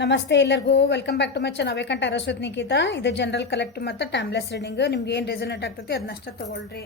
ನಮಸ್ತೆ ಎಲ್ಲರಿಗೂ welcome back to my channel ಅವೇಕಂಠ ಅರಸ್ವತ್ ನಿಖಿತಾ. ಇದು ಜನರಲ್ ಕಲೆಕ್ಟಿವ್ ಮತ್ತು ಟೈಮ್ಲೆಸ್ ರೀಡಿಂಗ್. ನಿಮ್ಗೆ ಏನು ರೆಸನೇಟ್ ಆಗ್ತೈತಿ ಅದನ್ನಷ್ಟ ತೊಗೊಳ್ರಿ.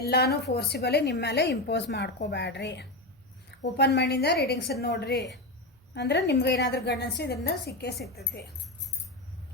ಎಲ್ಲಾನು ಫೋರ್ಸಿಬಲಿ ನಿಮ್ಮ ಮೇಲೆ ಇಂಪೋಸ್ ಮಾಡ್ಕೋಬೇಡ್ರಿ. ಓಪನ್ ಮೈಂಡಿಂದ ರೀಡಿಂಗ್ಸ್ ನೋಡ್ರಿ, ಅಂದರೆ ನಿಮ್ಗೆ ಏನಾದರೂ ಗೈಡೆನ್ಸ್ ಇದರಿಂದ ಸಿಗ್ತೈತಿ.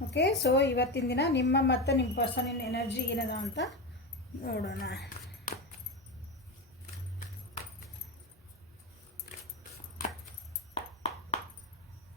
ಓಕೆ, ಸೊ ಇವತ್ತಿನ ದಿನ ನಿಮ್ಮ ಮತ್ತು ನಿಮ್ಮ ಪರ್ಸನಿನ ಎನರ್ಜಿ ಏನದ ಅಂತ ನೋಡೋಣ.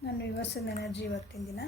ನನ್ನ ವ್ಯೂವರ್ಸಿನ ಎನರ್ಜಿ ಇವತ್ತಿನ ದಿನ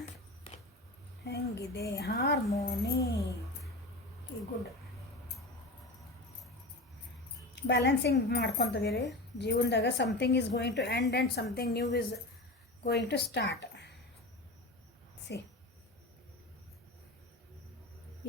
ಹೆಂಗಿದೆ? Harmony, good. ಬ್ಯಾಲೆನ್ಸಿಂಗ್ ಮಾಡ್ಕೊತಿದ್ದೀರಿ ಜೀವನದಾಗ. Something is going to end and something new is going to start.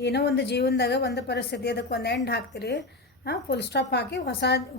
ಏನೋ ಒಂದು ಜೀವನದಾಗ ಒಂದು ಪರಿಸ್ಥಿತಿ ಅದಕ್ಕೆ ಒಂದು ಎಂಡ್ ಹಾಕ್ತೀರಿ, ಫುಲ್ ಸ್ಟಾಪ್ ಹಾಕಿ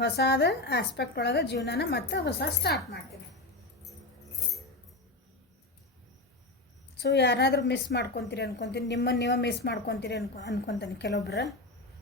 ಹೊಸಾದ ಆಸ್ಪೆಕ್ಟ್ ಒಳಗೆ ಜೀವನನ ಮತ್ತೆ ಹೊಸ ಸ್ಟಾರ್ಟ್ ಮಾಡ್ತೀರಿ. ಸೊ ಯಾರಾದರೂ ಮಿಸ್ ಮಾಡ್ಕೊತೀರಿ ಅನ್ಕೊತೀನಿ, ನಿಮ್ಮನ್ನು ನೀವು ಮಿಸ್ ಮಾಡ್ಕೊತೀರಿ ಅನ್ಕೊತೀನಿ ಕೆಲವೊಬ್ರು.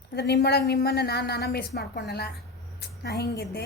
ಅಂದರೆ ನಿಮ್ಮೊಳಗೆ ನಿಮ್ಮನ್ನು ನಾನು ಮಿಸ್ ಮಾಡ್ಕೊಂಡಲ್ಲ, ನಾ ಹಿಂಗಿದ್ದೆ,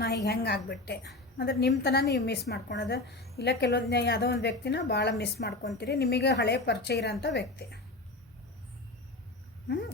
ನಾ ಈಗ ಹೆಂಗೆ ಆಗಿಬಿಟ್ಟೆ ಅಂದರೆ ನಿಮ್ಮ ತನ ನೀವು ಮಿಸ್ ಮಾಡ್ಕೊಳೋದು. ಇಲ್ಲ ಕೆಲವೊಂದು ಯಾವುದೋ ಒಂದು ವ್ಯಕ್ತಿನ ಭಾಳ ಮಿಸ್ ಮಾಡ್ಕೊತೀರಿ. ನಿಮಗೆ ಹಳೆ ಪರಿಚಯ ಇರೋಂಥ ವ್ಯಕ್ತಿ,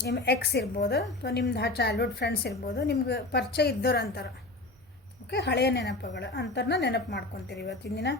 ನಿಮ್ಮ ಎಕ್ಸ್ ಇರ್ಬೋದು ಅಥವಾ ನಿಮ್ದು ಚೈಲ್ಡ್ಹುಡ್ ಫ್ರೆಂಡ್ಸ್ ಇರ್ಬೋದು, ನಿಮ್ಗೆ ಪರಿಚಯ ಇದ್ದವ್ರು ಅಂತಾರೆ. ಓಕೆ, ಹಳೆಯ ನೆನಪುಗಳು ಅಂಥವ್ರನ್ನ ನೆನಪು ಮಾಡ್ಕೊತೀರಿ ಇವತ್ತಿನ ದಿನ.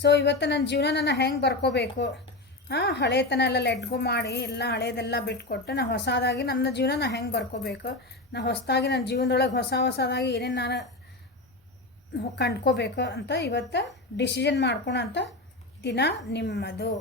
ಸೊ ಇವತ್ತು ನನ್ನ ಜೀವನ ನಾನು ಹೆಂಗೆ ಬರ್ಕೋಬೇಕು, ಹಳೆತನ ಎಲ್ಲ ಲೆಟ್ಗೋ ಮಾಡಿ ಎಲ್ಲ ಹಳೇದೆಲ್ಲ ಬಿಟ್ಕೊಟ್ಟು ನಾ ಹೊಸದಾಗಿ ನನ್ನ ಜೀವನ ನಾ ಹೆಂಗೆ ಬರ್ಕೋಬೇಕು, ನಾ ಹೊಸದಾಗಿ ನನ್ನ ಜೀವನದೊಳಗೆ ಹೊಸದಾಗಿ ಏನೇನು ನಾನು ಕಂಡ್ಕೋಬೇಕು ಅಂತ ಇವತ್ತು ಡಿಸಿಷನ್ ಮಾಡ್ಕೊಳೋಂಥ ದಿನ ನಿಮ್ಮದು.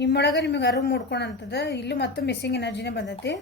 ನಿಮ್ಮೊಳಗೆ ನಿಮಗೆ ಅರಿವು ಮೂಡ್ಕೊಳಂಥದ್ದು. ಇಲ್ಲೂ ಮತ್ತು ಮಿಸ್ಸಿಂಗ್ ಎನರ್ಜಿನೇ ಬಂದೈತಿ.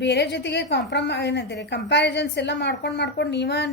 ಬೇರೆ ಜೊತೆಗೆ ಏನಂತೀರಿ ಕಂಪ್ಯಾರಿಸನ್ಸ್ ಎಲ್ಲ ಮಾಡ್ಕೊಂಡು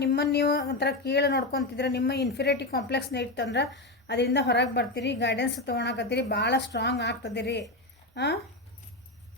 ನಿಮ್ಮನ್ನು ನೀವು ಒಂಥರ ಕೀಳು ನೋಡ್ಕೊತಿದ್ರೆ, ನಿಮ್ಮ ಇನ್ಫೀರಿಯಾರಿಟಿ ಕಾಂಪ್ಲೆಕ್ಸ್ನ ಇಟ್ಟಂದ್ರೆ ಅದರಿಂದ ಹೊರಗೆ ಬರ್ತೀರಿ, ಗೈಡೆನ್ಸ್ ತೊಗೊಳಕತ್ತೀರಿ, ಭಾಳ ಸ್ಟ್ರಾಂಗ್ ಆಗ್ತದಿರಿ.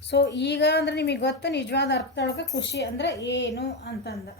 ಸೊ ಈಗ ಅಂದರೆ ನಿಮಗೆ ಗೊತ್ತು ನಿಜವಾದ ಅರ್ಥದೊಳಗೆ ಖುಷಿ ಅಂದರೆ ಏನು ಅಂತಂದು.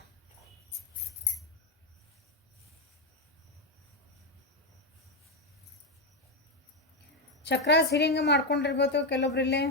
ಚಕ್ರಾಸ್ ಹಿರಿಂಗ್ ಮಾಡ್ಕೊಂಡಿರ್ಬೋದು ಕೆಲವೊಬ್ರಲ್ಲಿ.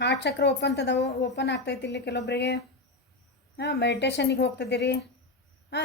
ಹಾರ್ಟ್ ಚಕ್ರ ಓಪನ್ ಆಗ್ತೈತಿ ಇಲ್ಲಿ ಕೆಲವೊಬ್ಬರಿಗೆ. ಮೆಡಿಟೇಷನಿಗೆ ಹೋಗ್ತಿದ್ದೀರಿ.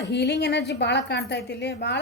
ಹೀಲಿಂಗ್ ಎನರ್ಜಿ ಭಾಳ ಕಾಣ್ತೈತಿ ಇಲ್ಲಿ, ಭಾಳ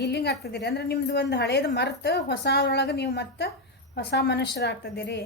ಹೀಲಿಂಗ್ ಆಗ್ತದಿರಿ. ಅಂದರೆ ನಿಮ್ದು ಒಂದು ಹಳೇದು ಮರೆತು ಹೊಸದೊಳಗೆ ನೀವು ಮತ್ತೆ ಹೊಸ ಮನುಷ್ಯರಾಗ್ತದಿರಿ.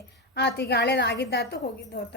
ಈಗ ಹಳೇದು ಆಗಿದ್ದಾತು ಹೋಗಿದ್ದು ಹೋತ,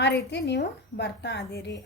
ಆ ರೀತಿ ನೀವು ಬರ್ತಾ ಅದೀರಿ.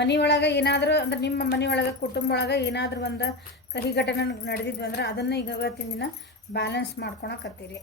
ಮನೆಯೊಳಗೆ ಏನಾದರೂ ಅಂದರೆ ನಿಮ್ಮ ಮನೆಯೊಳಗೆ ಕುಟುಂಬ ಒಳಗೆ ಏನಾದರೂ ಒಂದು ಕಹಿ ಘಟನೆ ನಡೆದಿದ್ವು ಅಂದ್ರೆ ಅದನ್ನು ಈಗ ಇವತ್ತಿನ ದಿನ ಬ್ಯಾಲೆನ್ಸ್ ಮಾಡ್ಕೊಳಕತ್ತೀರಿ.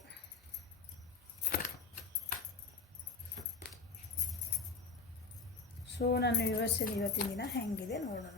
ಸೊ ನನ್ನ ವ್ಯವಸ್ಥೆ ಇವತ್ತಿನ ದಿನ ಹೆಂಗಿದೆ ನೋಡೋಣ.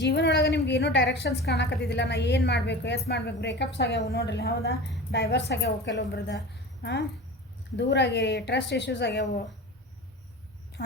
ಜೀವನ ಒಳಗೆ ನಿಮ್ಗೆ ಏನೂ ಡೈರೆಕ್ಷನ್ಸ್ ಕಾಣಕತ್ತಿದ್ದಿಲ್ಲ. ನಾ ಏನು ಮಾಡಬೇಕು, ಮಾಡಬೇಕು, ಬ್ರೇಕಪ್ಸ್ ಆಗ್ಯಾವು ನೋಡ್ರಿ, ಹೌದಾ, ಡೈವರ್ಸ್ ಆಗ್ಯಾವು ಕೆಲವೊಬ್ರದ್ದು, ದೂರ ಆಗ್ಯಾರಿ, ಟ್ರಸ್ಟ್ ಇಶ್ಯೂಸ್ ಆಗ್ಯಾವು.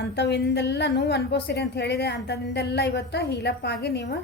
ಅಂಥವಿಂದೆಲ್ಲ ನೋವು ಅನುಭವಿಸ್ತೀರಿ ಅಂತ ಹೇಳಿದೆ. ಅಂಥದಿಂದೆಲ್ಲ ಇವತ್ತು ಹೀಲಪ್ ಆಗಿ ನೀವು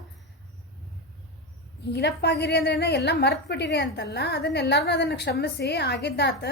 ಹೀಲಪ್ ಆಗಿರಿ ಅಂದ್ರೆ ಎಲ್ಲ ಮರ್ತು ಬಿಟ್ಟಿರಿ ಅಂತಲ್ಲ, ಅದನ್ನೆಲ್ಲರೂ ಅದನ್ನು ಕ್ಷಮಿಸಿ ಆಗಿದ್ದಾತ.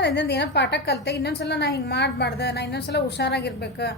ಅದರಿಂದ ಏನೋ ಪಾಠ ಕಲಿತೆ, ಇನ್ನೊಂದ್ಸಲ ನಾ ಹಿಂಗೆ ಮಾಡಬಾರ್ದು, ನಾ ಇನ್ನೊಂದ್ಸಲ ಹುಷಾರಾಗಿರ್ಬೇಕು,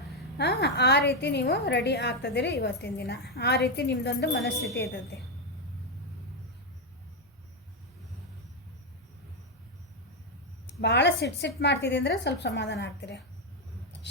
ಆ ರೀತಿ ನೀವು ರೆಡಿ ಆಗ್ತದಿರಿ ಇವತ್ತಿನ ದಿನ. ಆ ರೀತಿ ನಿಮ್ಮದೊಂದು ಮನಸ್ಥಿತಿ ಇರ್ತೈತಿ. ಭಾಳ ಸಿಟ್ಟು ಮಾಡ್ತಿದೆ ಅಂದರೆ ಸ್ವಲ್ಪ ಸಮಾಧಾನ ಆಗ್ತೀರಿ,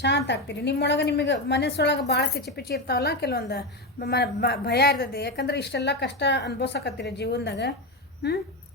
ಶಾಂತ ಆಗ್ತೀರಿ. ನಿಮ್ಮೊಳಗೆ ನಿಮಗೆ ಮನಸ್ಸೊಳಗೆ ಭಾಳ ಕಿಚಿಪಿಚಿ ಇರ್ತಾವಲ್ಲ, ಕೆಲವೊಂದು ಭಯ ಇರ್ತದೆ. ಯಾಕಂದ್ರೆ ಇಷ್ಟೆಲ್ಲ ಕಷ್ಟ ಅನುಭವಿಸಕತ್ತೀರಿ ಜೀವನದಾಗ.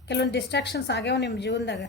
ಕೆಲವೊಂದು ಡಿಸ್ಟ್ರಾಕ್ಷನ್ಸ್ ಆಗ್ಯಾವ ನಿಮ್ಮ ಜೀವನದಾಗ.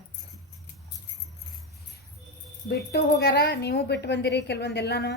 ಬಿಟ್ಟು ಹೋಗ್ಯಾರ, ನೀವು ಬಿಟ್ಟು ಬಂದಿರಿ ಕೆಲವೊಂದೆಲ್ಲನೂ.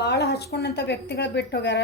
ಭಾಳ ಹಚ್ಕೊಂಡಂಥ ವ್ಯಕ್ತಿಗಳು ಬಿಟ್ಟು ಹೋಗ್ಯಾರ.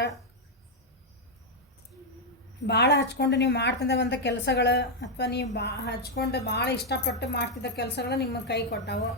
ಭಾಳ ಹಚ್ಕೊಂಡು ನೀವು ಮಾಡ್ತಿದ್ದ ಒಂದು ಕೆಲಸಗಳು ಅಥವಾ ನೀವು ಹಚ್ಕೊಂಡು ಭಾಳ ಇಷ್ಟಪಟ್ಟು ಮಾಡ್ತಿದ್ದ ಕೆಲಸಗಳು ನಿಮ್ಮ ಕೈ ಕೊಟ್ಟವು.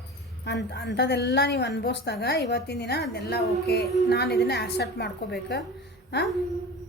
ಅಂಥದ್ದೆಲ್ಲ ನೀವು ಅನುಭವಿಸ್ದಾಗ ಇವತ್ತಿನ ದಿನ ಅದೆಲ್ಲ ಓಕೆ, ನಾನು ಇದನ್ನು ಆಕ್ಸೆಪ್ಟ್ ಮಾಡ್ಕೋಬೇಕು,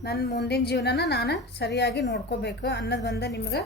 ನನ್ನ ಮುಂದಿನ ಜೀವನನ ನಾನು ಸರಿಯಾಗಿ ನೋಡ್ಕೋಬೇಕು ಅನ್ನೋದು ಒಂದು ನಿಮ್ಗೆ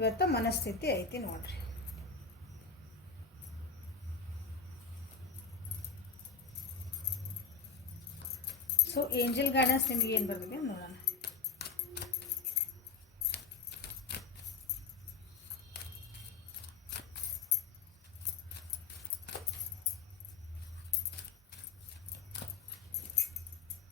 ಇವತ್ತು ಮನಸ್ಥಿತಿ ಐತಿ ನೋಡ್ರಿ. ಸೊ ಏಂಜಲ್ ಗೈಡೆನ್ಸ್ ನಿಮಗೆ ಏನು ಬರ್ತದೆ ನೋಡೋಣ.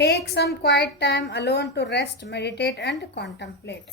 Take some quiet time alone to rest meditate and contemplate.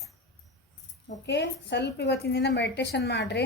Okay, ಸ್ವಲ್ಪ ಇವತ್ತಿನ ದಿನ ಮೆಡಿಟೇಷನ್ ಮಾಡಿರಿ.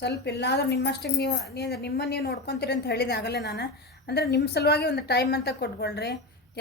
ಸ್ವಲ್ಪ ಎಲ್ಲಾದರೂ ನಿಮ್ಮಷ್ಟಕ್ಕೆ ನಿಮ್ಮನ್ನು ನೀವು ನೋಡ್ಕೊತೀರಿ ಅಂತ ಹೇಳಿದೆ ಆಗಲೇ ನಾನು. ಅಂದರೆ ನಿಮ್ಮ ಸಲುವಾಗಿ ಒಂದು ಟೈಮ್ ಅಂತ ಕೊಟ್ಕೊಳ್ರಿ.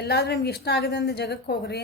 ಎಲ್ಲಾದರೂ ನಿಮ್ಗೆ ಇಷ್ಟ ಆಗಿದೆ ಒಂದು ಜಾಗಕ್ಕೆ ಹೋಗ್ರಿ.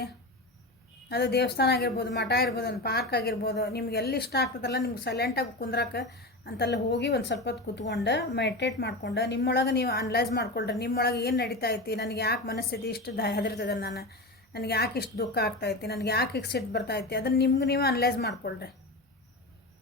ಅದು ದೇವಸ್ಥಾನ ಆಗಿರ್ಬೋದು, ಮಠ ಇರ್ಬೋದು, ಒಂದು ಪಾರ್ಕ್ ಆಗಿರ್ಬೋದು, ನಿಮ್ಗೆ ಎಲ್ಲಿ ಇಷ್ಟ ಆಗ್ತದಲ್ಲ ನಿಮ್ಗೆ ಸೈಲೆಂಟಾಗಿ ಕುಂದ್ರಕ್ಕೆ ಅಂತಲ್ಲಿ ಹೋಗಿ ಒಂದು ಸ್ವಲ್ಪ ಹೊತ್ತು ಕೂತ್ಕೊಂಡು ಮೆಡಿಟೇಟ್ ಮಾಡ್ಕೊಂಡು ನಿಮ್ಮೊಳಗೆ ನೀವು ಅನಲೈಸ್ ಮಾಡ್ಕೊಳ್ರಿ. ನಿಮ್ಮೊಳಗೆ ಏನು ನಡೀತಾ ಐತಿ, ನನಗೆ ಯಾಕೆ ಮನಸ್ಥಿತಿ ಇಷ್ಟು ಹೆದರ್ತದೆ, ನನಗೆ ಯಾಕೆ ಇಷ್ಟು ದುಃಖ ಆಗ್ತಾಯಿತ್ತು, ನನಗೆ ಯಾಕೆ ಇಷ್ಟು ಸಿಟ್ಟು ಬರ್ತಾಯಿತ್ತು, ಅದನ್ನು ನಿಮ್ಗೆ ನೀವು ಅನಲೈಸ್ ಮಾಡ್ಕೊಳ್ರಿ.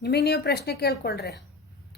ನಿಮಗೆ ನೀವು ಪ್ರಶ್ನೆ ಕೇಳ್ಕೊಳ್ರಿ,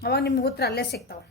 ಅವಾಗ ನಿಮ್ಗೆ ಉತ್ತರ ಅಲ್ಲೇ ಸಿಗ್ತಾವೆ.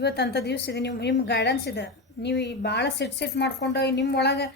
ಇವತ್ತು ಅಂಥ ದಿವಸ ಇದೆ, ನಿಮ್ಮ ಗೈಡೆನ್ಸ್ ಇದೆ. ನೀವು ಭಾಳ ಸಿಟ್ಟು ಮಾಡ್ಕೊಂಡು ನಿಮ್ಮೊಳಗೆ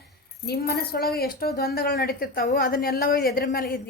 ನಿಮ್ಮ ಮನಸ್ಸೊಳಗೆ ಎಷ್ಟೋ ದ್ವಂದ್ವಗಳು ನಡೀತಿರ್ತಾವೆ. ಅದನ್ನೆಲ್ಲ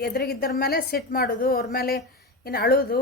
ಎದುರಿಗಿದ್ದರ ಮೇಲೆ ಸಿಟ್ಟು ಮಾಡೋದು, ಅವ್ರ ಮೇಲೆ ಏನು ಅಳೋದು,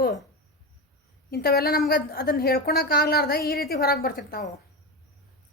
ಇಂಥವೆಲ್ಲ ನಮ್ಗೆ ಅದನ್ನು ಹೇಳ್ಕೊಳಕ್ಕಾಗ್ಲಾರ್ದ ಈ ರೀತಿ ಹೊರಗೆ ಬರ್ತಿರ್ತಾವೆ.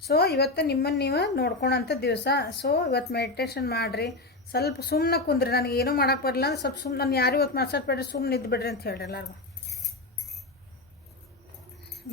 ಸೊ ಇವತ್ತು ನಿಮ್ಮನ್ನು ನೀವು ನೋಡ್ಕೊಳೋಂಥ ದಿವಸ. ಸೊ ಇವತ್ತು ಮೆಡಿಟೇಷನ್ ಮಾಡಿರಿ, ಸ್ವಲ್ಪ ಸುಮ್ಮನೆ ಕುಂದ್ರಿ. ನನಗೆ ಏನೂ ಮಾಡೋಕ್ಕೆ ಬರಲ್ಲ ಅಂದ್ರೆ ಸ್ವಲ್ಪ ಸುಮ್ಮನೆ ನಾನು ಯಾರು ಇವತ್ತು ಮಾತಾಡ್ಬೇಡ್ರಿ, ಸುಮ್ಮನೆ ಇದ್ದು ಬಿಡ್ರಿ ಅಂತ ಹೇಳ್ರಿ. ಎಲ್ಲರಿಗೂ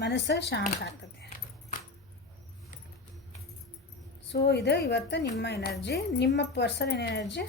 ಮನಸ್ಸು ಶಾಂತ ಆಗ್ತದೆ. ಸೊ ಇದು ಇವತ್ತು ನಿಮ್ಮ ಎನರ್ಜಿ, ನಿಮ್ಮ ಪರ್ಸನಲ್ ಎನರ್ಜಿ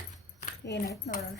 ಏನಾಯ್ತು ನೋಡೋಣ.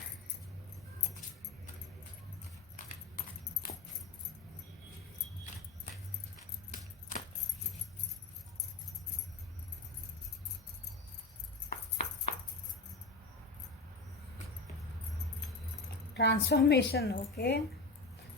ಟ್ರಾನ್ಸ್ಫಾರ್ಮೇಷನ್. ಓಕೆ,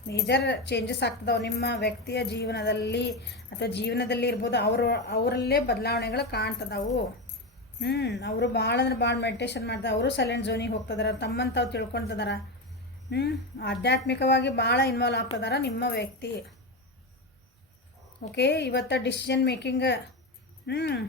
ಮೇಜರ್ ಚೇಂಜಸ್ ಆಗ್ತದವು ನಿಮ್ಮ ವ್ಯಕ್ತಿಯ ಜೀವನದಲ್ಲಿ ಅಥವಾ ಜೀವನದಲ್ಲಿ ಇರ್ಬೋದು. ಅವರಲ್ಲೇ ಬದಲಾವಣೆಗಳು ಕಾಣ್ತದವು. ಅವರು ಭಾಳ ಅಂದ್ರೆ ಭಾಳ ಮೆಡಿಟೇಷನ್ ಮಾಡ್ತಾರೆ. ಅವರು ಸೈಲೆಂಟ್ ಝೋನಿಗೆ ಹೋಗ್ತದಾರ, ತಮ್ಮನ್ನು ತಾವು ತಿಳ್ಕೊತದಾರ. ಆಧ್ಯಾತ್ಮಿಕವಾಗಿ ಭಾಳ ಇನ್ವಾಲ್ವ್ ಆಗ್ತದಾರ ನಿಮ್ಮ ವ್ಯಕ್ತಿ. ಓಕೆ, ಇವತ್ತು ಡಿಸಿಷನ್ ಮೇಕಿಂಗ್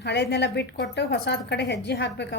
ಹಳೇದನ್ನೆಲ್ಲ ಬಿಟ್ಕೊಟ್ಟು ಹೊಸದ ಕಡೆ ಹೆಜ್ಜೆ ಹಾಕ್ಬೇಕು.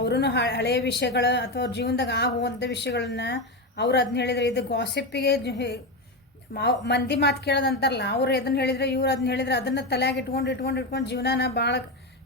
ಅವ್ರೂ ಹಳೆಯ ವಿಷಯಗಳು ಅಥವಾ ಅವ್ರ ಜೀವನದಾಗ ಆಗುವಂಥ ವಿಷಯಗಳನ್ನ ಅವ್ರು ಅದನ್ನ ಹೇಳಿದ್ರೆ, ಇದು ಗಾಸಿಪ್ಪಿಗೆ ಮಂದಿ ಮಾತು ಕೇಳೋದಂತಾರಲ್ಲ, ಅವ್ರು ಅದನ್ನು ಹೇಳಿದ್ರೆ ಇವ್ರು ಅದನ್ನ ಹೇಳಿದ್ರೆ ಅದನ್ನು ತಲೆಯಾಗಿ ಇಟ್ಕೊಂಡು ಜೀವನನ ಭಾಳ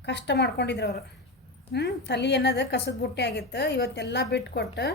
ಕಷ್ಟ ಮಾಡ್ಕೊಂಡಿದ್ರು ಅವರು. ತಲೆ ಅನ್ನೋದು ಕಸದ ಬುಟ್ಟಿ ಆಗಿತ್ತು. ಇವತ್ತೆಲ್ಲ ಬಿಟ್ಕೊಟ್ಟು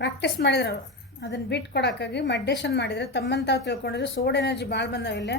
ಪ್ರಾಕ್ಟೀಸ್ ಮಾಡಿದ್ರು ಅವರು. ಅದನ್ನು ಬಿಟ್ಟು ಕೊಡೋಕ್ಕಾಗಿ ಮೆಡಿಟೇಷನ್ ಮಾಡಿದರೆ ತಮ್ಮನ್ನು ತಾವು ತಿಳ್ಕೊಂಡಿದ್ರು. ಸೋಡ್ ಎನರ್ಜಿ ಭಾಳ ಬಂದಾವಿಲ್ಲ,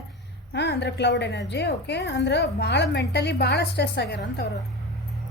ಅಂದರೆ ಕ್ಲೌಡ್ ಎನರ್ಜಿ. ಓಕೆ, ಅಂದ್ರೆ ಭಾಳ ಮೆಂಟಲಿ ಭಾಳ ಸ್ಟ್ರೆಸ್ ಆಗ್ಯಾರ ಅಂತ ಅವರು.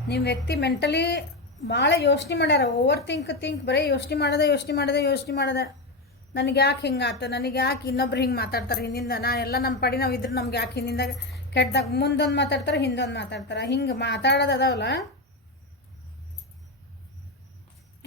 ನಿಮ್ಮ ವ್ಯಕ್ತಿ ಮೆಂಟಲಿ ಭಾಳ ಯೋಚನೆ ಮಾಡ್ಯಾರ. ಓವರ್ ಥಿಂಕ್ ಬರೀ ಯೋಚನೆ ಮಾಡೋದ. ನನಗೆ ಯಾಕೆ ಹಿಂಗೆ ಆತ, ನನಗೆ ಯಾಕೆ ಇನ್ನೊಬ್ರು ಹಿಂಗೆ ಮಾತಾಡ್ತಾರೆ ಹಿಂದಿಂದ, ನಾನೆಲ್ಲ ನಮ್ಮ ಪಡಿ ನಾವು ಇದ್ರೆ ನಮ್ಗೆ ಯಾಕೆ ಹಿಂದಿಂದ ಕೆಟ್ಟದಾಗ ಮುಂದೊಂದು ಮಾತಾಡ್ತಾರೆ ಹಿಂದೊಂದು ಮಾತಾಡ್ತಾರೆ, ಹಿಂಗೆ ಮಾತಾಡೋದು ಅದಾವಲ್ಲ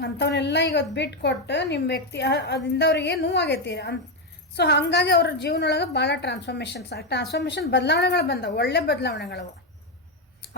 ಅಂಥವನ್ನೆಲ್ಲ ಈಗ ಅದು ಬಿಟ್ಟು ಕೊಟ್ಟು ನಿಮ್ಮ ವ್ಯಕ್ತಿ ಅದರಿಂದ ಅವರಿಗೆ ನೋವಾಗೈತಿ ಸೊ ಹಾಗಾಗಿ ಅವ್ರ ಜೀವನೊಳಗೆ ಭಾಳ ಟ್ರಾನ್ಸ್ಫಾರ್ಮೇಷನ್ ಬದಲಾವಣೆಗಳು ಬಂದವು, ಒಳ್ಳೆ ಬದಲಾವಣೆಗಳವು.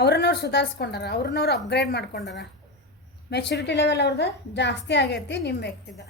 ಅವ್ರನ್ನವ್ರು ಸುಧಾರಿಸ್ಕೊಂಡಾರ, ಅವ್ರನ್ನವ್ರು ಅಪ್ಗ್ರೇಡ್ ಮಾಡ್ಕೊಂಡಾರ. ಮೆಚುರಿಟಿ ಲೆವೆಲ್ ಅವ್ರದ್ದು ಜಾಸ್ತಿ ಆಗೈತಿ ನಿಮ್ಮ ವ್ಯಕ್ತಿದ.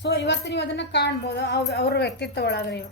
ಸೊ ಇವತ್ತು ನೀವು ಅದನ್ನು ಕಾಣ್ಬೋದು ಅವ್ರ ವ್ಯಕ್ತಿತ್ವ ಒಳಗೆ. ನೀವು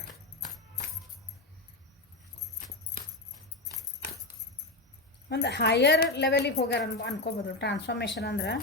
ಒಂದು ಹೈಯರ್ ಲೆವೆಲಿಗೆ ಹೋಗ್ಯಾರ ಅನ್ಕೋಬೋದು. ಟ್ರಾನ್ಸ್ಫಾರ್ಮೇಷನ್ ಅಂದ್ರೆ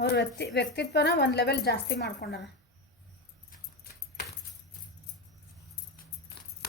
ಅವ್ರ ವ್ಯಕ್ತಿತ್ವನ ಒಂದು ಲೆವೆಲ್ ಜಾಸ್ತಿ ಮಾಡ್ಕೊಂಡಾರ.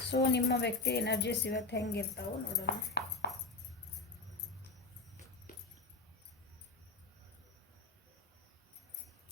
ಸೊ ನಿಮ್ಮ ವ್ಯಕ್ತಿ ಎನರ್ಜೀಸ್ ಇವತ್ತು ಹೆಂಗಿರ್ತಾವೆ ನೋಡೋಣ.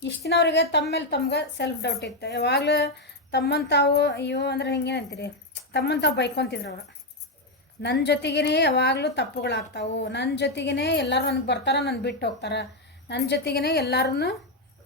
ಇಷ್ಟು ದಿನ ಅವ್ರಿಗೆ ತಮ್ಮ ಮೇಲೆ ತಮ್ಗೆ ಸೆಲ್ಫ್ ಡೌಟ್ ಇತ್ತು. ಯಾವಾಗಲೂ ತಮ್ಮನ್ನು ತಾವು ಅಯ್ಯೋ ಅಂದ್ರೆ ಹಿಂಗೇನಂತೀರಿ, ತಮ್ಮನ್ನು ತಾವು ಬೈಕೊತಿದ್ರು ಅವರು. ನನ್ನ ಜೊತೆಗೇ ಯಾವಾಗಲೂ ತಪ್ಪುಗಳಾಗ್ತಾವೆ, ನನ್ನ ಜೊತೆಗೇ ಎಲ್ಲರೂ ನನಗೆ ಬರ್ತಾರೆ, ನನ್ನ ಬಿಟ್ಟು ಹೋಗ್ತಾರೆ, ನನ್ನ ಜೊತೆಗೇ ಎಲ್ಲರೂ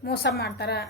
ಮೋಸ ಮಾಡ್ತಾರೆ,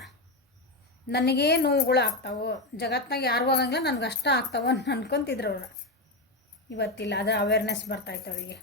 ನನಗೇ ನೋವುಗಳು ಆಗ್ತಾವೆ, ಜಗತ್ತಿನಾಗ ಯಾರಿಗೂ ಆಗಂಗಿಲ್ಲ ನನಗಷ್ಟ ಆಗ್ತಾವೆ ಅಂತ ಅನ್ಕೊತಿದ್ರು ಅವರು. ಇವತ್ತಿಲ್ಲ, ಅದು ಅವೇರ್ನೆಸ್ ಬರ್ತಾಯಿತ್ತು ಅವರಿಗೆ.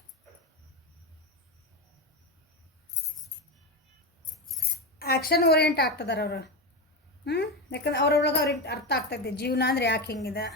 ಆ್ಯಕ್ಷನ್ ಓರಿಯೆಂಟ್ ಆಗ್ತದಾರ ಅವರು. ಯಾಕಂದ್ರೆ ಅವ್ರೊಳಗೆ ಅವ್ರಿಗೆ ಅರ್ಥ ಆಗ್ತೈತೆ ಜೀವನ ಅಂದರೆ ಯಾಕೆ ಹಿಂಗಿದೆ.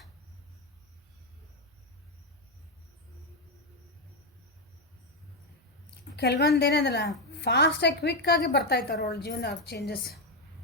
ಕೆಲವೊಂದು ಏನಂದಲ್ಲ ಫಾಸ್ಟಾಗಿ ಕ್ವಿಕ್ಕಾಗಿ ಬರ್ತಾಯಿತ್ತು ಅವ್ರೊಳಗೆ ಜೀವನದಾಗ ಚೇಂಜಸ್.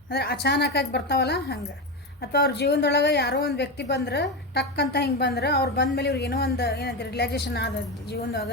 ಅಂದರೆ ಅಚಾನಕ್ಕಾಗಿ ಬರ್ತಾವಲ್ಲ ಹಂಗೆ. ಅಥವಾ ಅವ್ರ ಜೀವನದೊಳಗೆ ಯಾರೋ ಒಂದು ವ್ಯಕ್ತಿ ಬಂದ್ರೆ ಟಕ್ ಅಂತ ಹಿಂಗೆ ಬಂದ್ರೆ ಅವ್ರು ಬಂದಮೇಲೆ ಇವ್ರಿಗೆ ಏನೋ ಒಂದು ಏನಂತ ರಿಯಲೈಸೇಷನ್ ಆದ ಜೀವನದಾಗ,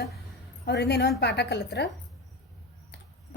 ಅವರಿಂದ ಏನೋ ಒಂದು ಪಾಠ ಕಲಿತ್ರ,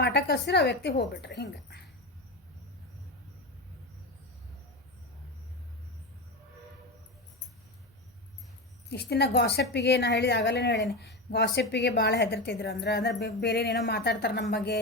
ಪಾಠ ಕಲಿಸಿದ್ರೆ ಆ ವ್ಯಕ್ತಿ ಹೋಗ್ಬಿಟ್ರಿ. ಹಿಂಗೆ ಇಷ್ಟು ದಿನ ಗಾಸಿಪ್ಪಿಗೆ ನಾ ಹೇಳಿದ ಆಗಲೇ ಹೇಳೀನಿ, ಗಾಸಿಪ್ಪಿಗೆ ಭಾಳ ಹೆದರ್ತಿದ್ರು. ಅಂದರೆ ಬೇರೆನೇನೋ ಮಾತಾಡ್ತಾರೆ ನಮ್ಮ ಬಗ್ಗೆ,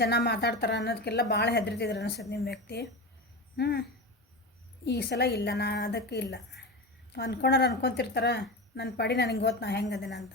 ಜನ ಮಾತಾಡ್ತಾರೆ ಅನ್ನೋದಕ್ಕೆಲ್ಲ ಭಾಳ ಹೆದರ್ತಿದ್ರು ಅನಿಸ್ತದೆ ನಿಮ್ಮ ವ್ಯಕ್ತಿ. ಈ ಸಲ ಇಲ್ಲ, ನಾನು ಅದಕ್ಕೆ ಇಲ್ಲ. ಅಂದ್ಕೊಂಡ್ರೆ ಅನ್ಕೊತಿರ್ತಾರೆ, ನನ್ನ ಪಾಡಿ ನನಗೆ ಗೊತ್ತು ನಾ ಹೆಂಗದೇನ ಅಂತ.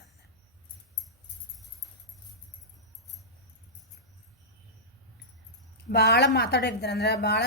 ಭಾಳ ಮಾತಾಡಿರ್ತೀನಿ ಅಂದ್ರೆ ಭಾಳ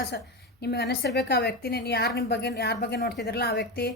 ನಿಮಗೆ ಅನ್ನಿಸ್ತಿರ್ಬೇಕು ಆ ವ್ಯಕ್ತಿನೇ, ಯಾರ ಬಗ್ಗೆ ನೋಡ್ತಿದ್ರಲ್ಲ ಆ ವ್ಯಕ್ತಿ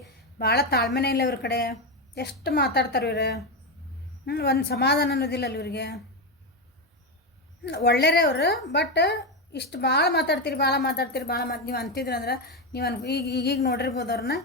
ಭಾಳ ತಾಳ್ಮೆನೇ ಇಲ್ಲ ಇವ್ರ ಕಡೆ. ಎಷ್ಟು ಮಾತಾಡ್ತಾರೆ ಇವ್ರು. ಒಂದು ಸಮಾಧಾನ ಅನ್ನೋದಿಲ್ಲ ಅಲ್ಲಿ ಇವ್ರಿಗೆ. ಒಳ್ಳೆಯರೇ ಅವರು, ಬಟ್ ಇಷ್ಟು ಭಾಳ ಮಾತಾಡ್ತೀರಿ ನೀವು ಅಂತಿದ್ರಿ ಅಂದ್ರೆ ನೀವು ಈಗೀಗ ನೋಡಿರ್ಬೋದು ಅವ್ರನ್ನ.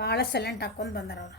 ಭಾಳ ಸೈಲೆಂಟ್ ಹಾಕ್ಕೊಂಡು ಬಂದಾರ ಅವರು.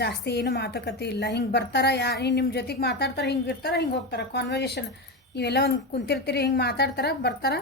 ಜಾಸ್ತಿ ಏನು ಮಾತುಕತೆ ಇಲ್ಲ. ಹಿಂಗೆ ಬರ್ತಾರೆ, ನಿಮ್ಮ ಜೊತೆಗೆ ಮಾತಾಡ್ತಾರೆ, ಹಿಂಗೆ ಇರ್ತಾರೆ, ಹಿಂಗೆ ಹೋಗ್ತಾರೆ. ಕಾನ್ವರ್ಸೇಷನ್ ನೀವೆಲ್ಲ ಒಂದು ಕುಂತಿರ್ತೀರಿ, ಹಿಂಗೆ ಮಾತಾಡ್ತಾರೆ, ಬರ್ತಾರೆ,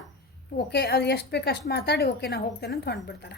ಓಕೆ ಅದು ಎಷ್ಟು ಬೇಕು ಅಷ್ಟು ಮಾತಾಡಿ ಓಕೆ ನಾ ಹೋಗ್ತೇನೆ ಅಂತ ಹೊಂಟ್ಬಿಡ್ತಾರೆ.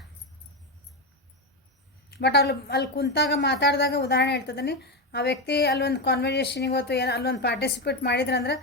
ಬಟ್ ಅಲ್ಲಿ ಕುಂತಾಗ ಮಾತಾಡಿದಾಗ ಉದಾಹರಣೆ ಹೇಳ್ತದನಿ, ಆ ವ್ಯಕ್ತಿ ಅಲ್ಲೊಂದು ಕಾನ್ವರ್ಸೇಷನಿಗೆ ಹೊತ್ತು ಅಲ್ಲೊಂದು ಪಾರ್ಟಿಸಿಪೇಟ್ ಮಾಡಿದ್ರಂದ್ರೆ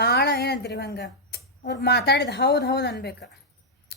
ಭಾಳ ಏನಂತೀರಿ ಹಂಗೆ ಅವ್ರು ಮಾತಾಡಿದ ಹೌದು ಅನ್ಬೇಕು,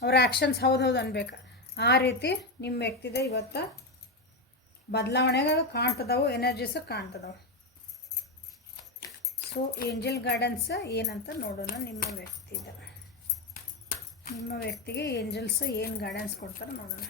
ಅವ್ರ ಆ್ಯಕ್ಷನ್ಸ್ ಹೌದು ಅನ್ಬೇಕು. ಆ ರೀತಿ ನಿಮ್ಮ ವ್ಯಕ್ತಿದೆ ಇವತ್ತು ಬದಲಾವಣೆಗಳು ಕಾಣ್ತದವು, ಎನರ್ಜೀಸ್ ಕಾಣ್ತದವು. ಸೊ ಏಂಜಲ್ ಗೈಡೆನ್ಸ್ ಏನಂತ ನೋಡೋಣ. ನಿಮ್ಮ ವ್ಯಕ್ತಿಗೆ ಏಂಜಲ್ಸ್ ಏನು ಗೈಡೆನ್ಸ್ ಕೊಡ್ತಾರೆ ನೋಡೋಣ.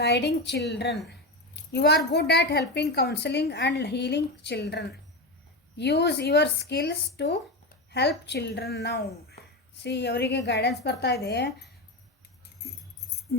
Guiding children. You are good at helping, counseling and healing children. Use your skills to help children now. ಅವರಿಗೆ ಗೈಡೆನ್ಸ್ ಬರ್ತಾ ಇದೆ,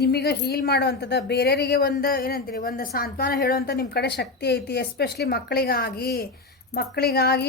ನಿಮಗೆ ಹೀಲ್ ಮಾಡುವಂಥದ್ದು, ಬೇರೆಯವರಿಗೆ ಒಂದು ಏನಂತೀರಿ ಒಂದು ಸಾಂತ್ವನ ಹೇಳುವಂಥ ನಿಮ್ಮ ಕಡೆ ಶಕ್ತಿ ಐತಿ. ಎಸ್ಪೆಷಲಿ ಮಕ್ಕಳಿಗಾಗಿ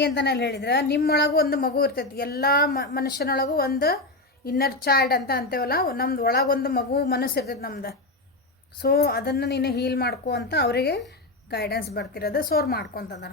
ಅಂತ ನಾನು ಹೇಳಿದ್ರೆ, ನಿಮ್ಮೊಳಗೂ ಒಂದು ಮಗು ಇರ್ತೈತಿ. ಎಲ್ಲ ಮನುಷ್ಯನೊಳಗೂ ಒಂದು ಇನ್ನರ್ ಚೈಲ್ಡ್ ಅಂತ ಅಂತೇವಲ್ಲ, ನಮ್ದು ಒಳಗೊಂದು ಮಗು ಮನಸ್ಸು ಇರ್ತೈತಿ ನಮ್ದು. ಸೊ ಅದನ್ನು ನೀನು ಹೀಲ್ ಮಾಡ್ಕೊ ಅಂತ ಅವರಿಗೆ ಗೈಡೆನ್ಸ್ ಬರ್ತಿರೋದು. ಸೊ ಅವ್ರು ಮಾಡ್ಕೊತಂದಾರ.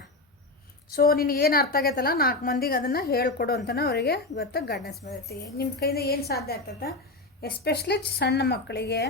ಸೊ ನಿನಗೇನು ಅರ್ಥ ಆಗೈತಲ್ಲ 4 ಮಂದಿಗೆ ಅದನ್ನು ಹೇಳ್ಕೊಡು ಅಂತಲೇ ಅವರಿಗೆ ಇವತ್ತು ಗೈಡೆನ್ಸ್ ಬರ್ತೈತಿ. ನಿಮ್ಮ ಕೈಯಿಂದ ಏನು ಸಾಧ್ಯ ಆಗ್ತೈತೆ, ಎಸ್ಪೆಷಲಿ ಸಣ್ಣ ಮಕ್ಕಳಿಗೆ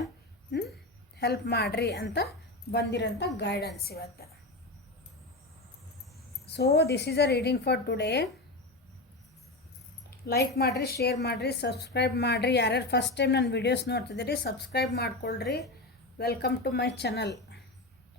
ಹೆಲ್ಪ್ ಮಾಡಿರಿ ಅಂತ ಬಂದಿರೋಂಥ ಗೈಡೆನ್ಸ್ ಇವತ್ತು. So this is a reading for today. Like ಮಾಡಿರಿ, ಶೇರ್ ಮಾಡಿರಿ, ಸಬ್ಸ್ಕ್ರೈಬ್ ಮಾಡಿರಿ. ಯಾರ್ಯಾರು ಫಸ್ಟ್ ಟೈಮ್ ನನ್ನ ವೀಡಿಯೋಸ್ ನೋಡ್ತಿದ್ದೀರಿ ಸಬ್ಸ್ಕ್ರೈಬ್ ಮಾಡ್ಕೊಳ್ರಿ. Welcome to my channel.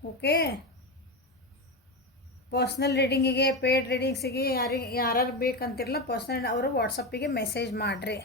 Okay, personal ರೀಡಿಂಗಿಗೆ, ಪೇಯ್ಡ್ ರೀಡಿಂಗ್ಸಿಗೆ ಯಾರ್ಯಾರು ಬೇಕಂತಿರಲ್ಲ ಪರ್ಸ್ನಲ್ ಅವರು ವಾಟ್ಸಪ್ಪಿಗೆ ಮೆಸೇಜ್ ಮಾಡಿರಿ.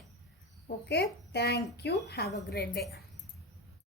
Okay, thank you. Have a great day.